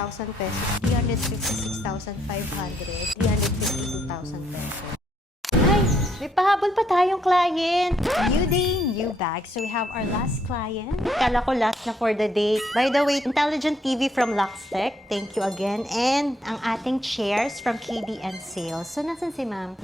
300,000 pesos, 356,500, 352,000 pesos. Ay, may pahabol pa tayong client. New day, new bag. So we have our last client. Kala ko last na for the day. By the way, Intelligent TV from Luxtech. Thank you again. And ang ating chairs from KBN Sales. So nasan si ma'am?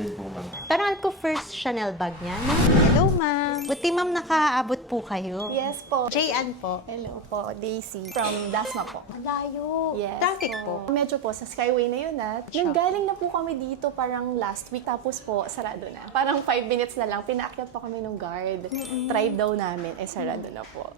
Parang alam ko first Chanel bag niya. No? Hello ma'am. Buti ma'am nakaabot po kayo. Yes po. Jayan po. Hello po, Daisy. From Dasma po. Malayo. Yes Traffic po. Medyo po, sa Skyway na yun Nung galing na po kami dito parang last week, tapos po, sarado na. Parang 5 minutes na lang, pinaakyat pa kami ng guard. Tribe daw namin, sarado na po.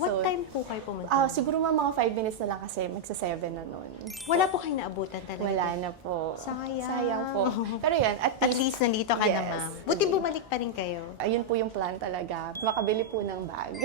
What time po kayo pumunta? Siguro mga 5 minutes na lang kasi magsa-7 na nun. Wala po kayo naabutan talaga? Wala na po. Sayang. Sayang po. Pero yan, At least nandito ka na Yes. ma'am. Buti bumalik pa rin kayo Ayun po yung plan talaga. Makabili po ng bag.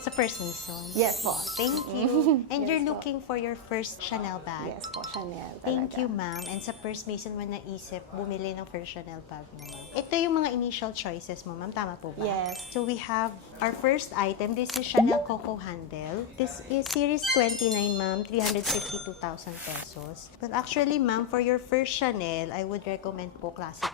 sa First Mason. Yes po. Thank you. And Yes you're po. looking for your first Chanel bag. Yes po, Chanel talaga. Thank you, ma'am. And sa First Mason mo naisip, bumili ng first Chanel bag mo, ma'am. Ito yung mga initial choices mo, ma'am. Tama po ba? Yes. So we have our first item. This is Chanel Coco Handle. This is Series 29, ma'am. 352,000 pesos. But actually, ma'am, for your first Chanel, I would recommend po classic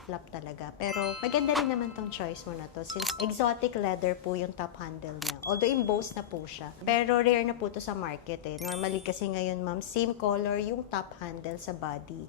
flap talaga. Pero maganda rin naman tong choice mo na to since exotic leather po yung top handle niya. Although embossed na po siya. Pero rare na po to sa market eh. Normally kasi ngayon, ma'am, same color yung top handle sa body.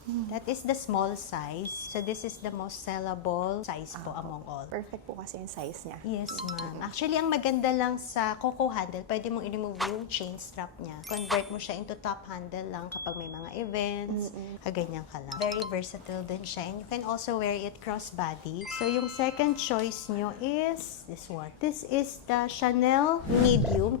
That is the small size. So this is the most sellable size po among all. Perfect po kasi yung size niya. Yes, ma'am. Actually, ang maganda lang sa Coco handle, pwede mong i-remove yung chain strap niya. Convert mo siya into top handle lang kapag may mga events. Kaganyan ka lang. Very versatile din siya. And you can also wear it crossbody. So yung second choice nyo is this one. This is the Chanel Medium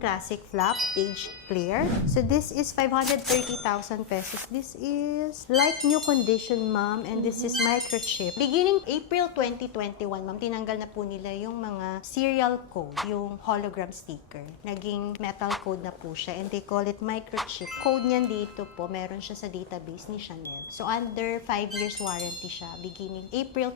Classic Flap Age Clear. So this is 530,000 pesos. This is like new condition, ma'am, and this is microchip. Beginning April 2021, ma'am, tinanggal na po nila yung mga serial code, yung hologram sticker. Naging metal code na po siya, and they call it microchip. Code niyan dito po, meron siya sa database ni Chanel. So, under 5 years warranty siya, beginning April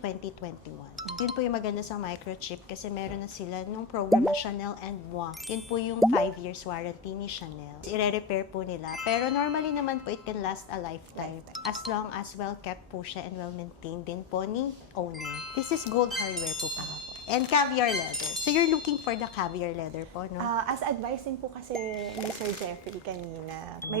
2021. Yun po yung maganda sa microchip kasi meron na sila nung program na Chanel and Moi. Yun po yung 5 years warranty ni Chanel. I-repair po nila. Pero normally naman po, it can last a lifetime. As long as well-kept po siya and well-maintained din po ni owner. This is gold hardware po pa po. And caviar leather. So, you're looking for the caviar leather po, no? As advice din po kasi ni Sir Jeffrey kanina, may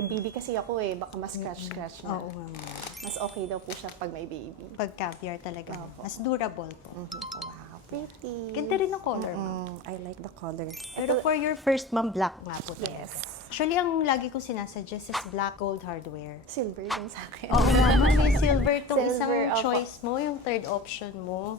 baby kasi ako baka mas scratch-scratch na. Oo nga, ma'am. Mas okay daw po siya pag may baby. Pag caviar talaga. Opo. Mas durable po. Wow, pretty. Ganda rin ang color, ma'am. I like the color. Pero for your first, ma'am, black nga po. Yes. Actually, ang lagi kong sinasuggest is black gold hardware. Silver din sa akin. Oo nga, ma'am, may silver tong Silver, isang opo. choice mo, yung third option mo.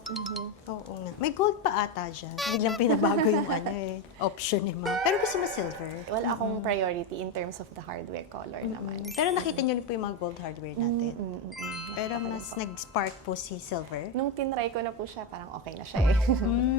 Oo nga. May gold pa ata dyan. Biglang pinabago yung option ni ma'am. Pero gusto mo silver. Wala akong priority in terms of the hardware color naman. Pero nakita niyo rin po yung mga gold hardware natin. Pero mas nag-spark po si silver. Nung tinry ko na po siya, parang okay na siya eh.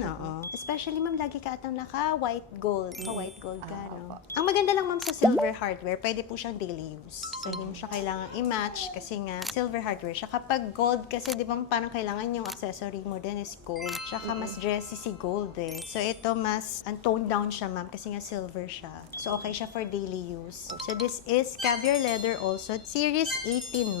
Oo. Especially, ma'am, lagi ka atang naka-white gold. Ka-white gold ka, no? opo. Ang maganda lang, ma'am, sa silver hardware, pwede po siyang daily use. So, hindi mo siya kailangan i-match kasi nga, silver hardware siya. Kapag gold, kasi di ba parang kailangan yung accessory mo din is gold. Tsaka mas dressy si gold eh. So, ito mas toned down siya, ma'am, kasi nga silver siya. So, okay siya for daily use. So, this is caviar leather also. Series 18,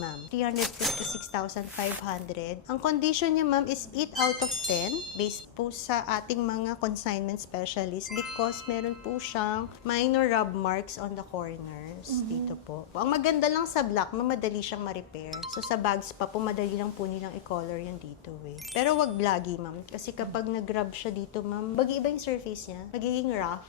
ma'am. 356,500. Ang condition niya, ma'am, is 8 out of 10 based po sa ating mga consignment specialist because meron po siyang minor rub marks on the corners. Dito po. Ang maganda lang sa black, ma'am, madali siyang ma-repair. So, sa bags pa po, madali lang po nilang i-color yan dito eh. Pero wag blaggy, ma'am. Kasi kapag nag-rub siya dito, ma'am, bagi-iba yung surface niya. Magiging rough.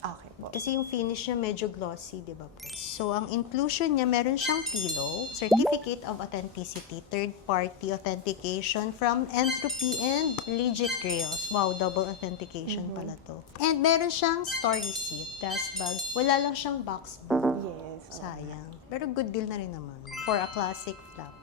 Okay po. Kasi yung finish niya medyo glossy, di ba po? So, ang inclusion niya, meron siyang pillow, certificate of authenticity, third-party authentication from Entropy and Legit Grails. Wow, double authentication pala to. And meron siyang store receipt, dust bag. Wala lang siyang box bag. Yes. Sayang. Pero good deal na rin naman. For a classic flap.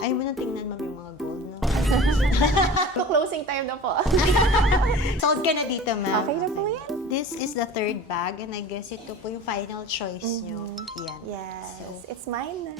Ayaw mo nang tingnan, ma'am, yung mga gold, no? So, closing time na po. Sold ka na dito, ma'am. Okay na po yan. This is the third bag and I guess ito po yung final choice nyo. Yan. Yes. So, It's mine na.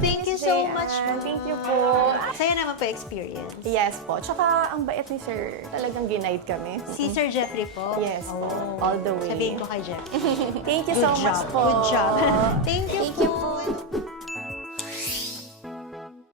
thank you so Jayan. much, ma'am. Thank you po. Saya naman po experience. experience. Yes po. Tsaka ang bait ni Sir. Talagang ginaid kami. Si Sir Jeffrey po? Yes po. All the way. Sabihin ko kay Jeffrey. Thank you so much po. Good job. Thank you.